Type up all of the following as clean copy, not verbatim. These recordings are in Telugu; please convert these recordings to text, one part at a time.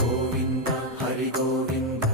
గోవింద హరి గోవింద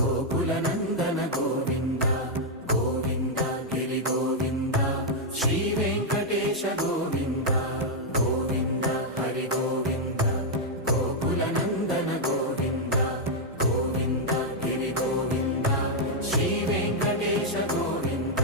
గోకుల నందన గోవింద గోవింద గిరి గోవింద శ్రీ వెంకటేశ గోవింద గోవింద హరి గోవింద గోకుల నందన గోవింద గోవింద గిరి గోవింద శ్రీ వెంకటేశ గోవింద.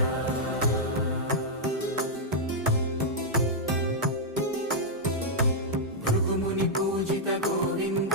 భృగుముని పూజిత గోవింద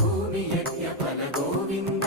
భూమి యజ్ఞ ఫల గోవింద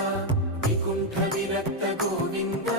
వికుంఠ విరక్త గోవింద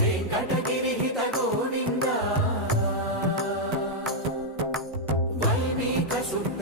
వెంకటగిరిహిత గోవింద వల్మీక శుద్ధ